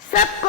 سب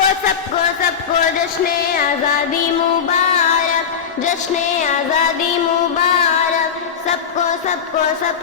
کو جشن آزادی مبارک، جشن آزادی مبارک، سب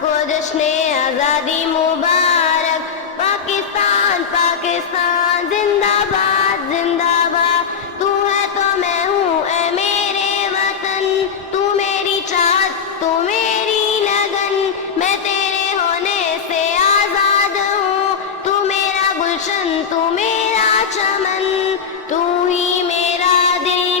کو جشن آزادی مبارک۔ پاکستان پاکستان زندہ باد زندہ باد، تو ہے تو میں ہوں اے میرے وطن، تو میری چاہت تو میری لگن، میں تیرے ہونے سے آزاد ہوں، تو میرا گلشن تو میرا چمن، تو ہی میرا دل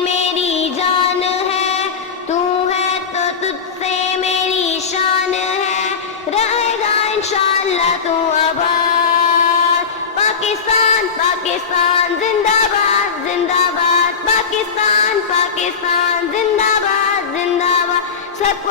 میری جان ہے، تو ہے تو تجھ سے میری شان ہے، رہے گا انشاءاللہ تو آباد۔ پاکستان پاکستان زندہ باد زندہ باد، پاکستان پاکستان زندہ باد زندہ باد۔ سب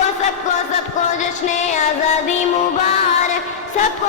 کو جشن آزادی مبارک، سب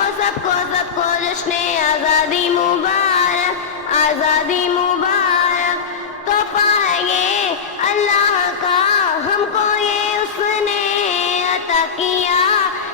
کو جشن آزادی مبارک، آزادی مبارک۔ تحفہ ہے یہ اللہ کا ہم کو، یہ اس نے عطا کیا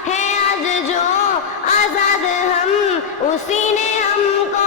ہے آج جو آزاد ہم، اسی نے ہم کو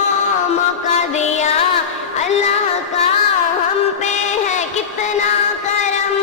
موقع دیا۔ اللہ کا ہم پہ ہے کتنا کرم،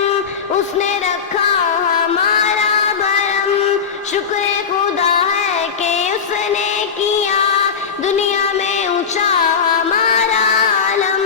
اس نے رکھا ہمارا بھرم، شکر خدا ہے کہ اس نے کیا دنیا میں اونچا ہمارا علم۔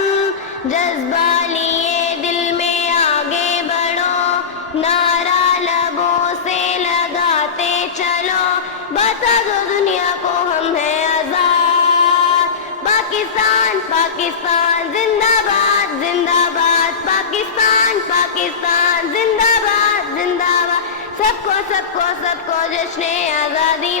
جذبہ لیے دل میں آگے بڑھو، نعرہ لبوں سے لگاتے چلو، بتا دو دنیا کو ہم ہیں آزاد۔ پاکستان پاکستان زندہ باد زندہ باد، پاکستان پاکستان زندہ باد زندہ باد۔ سب کو جشن آزادی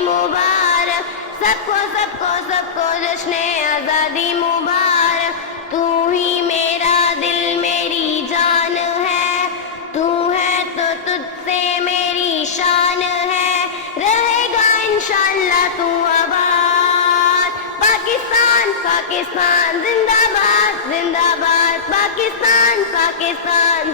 مبارک، سب کو جشن آزادی مبارک۔ تو ہی میرا دل میری جان ہے، تو ہے تو تجھ سے میری شان ہے، رہے گا انشاءاللہ تو آباد۔ پاکستان پاکستان زندہ باد زندہ باد، پاکستان پاکستان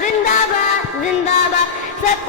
زندہ باد زندہ باد۔ سب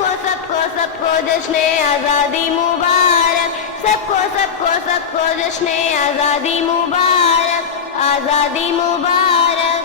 کو جشن آزادی مبارک، سب کو جشن آزادی مبارک، آزادی مبارک۔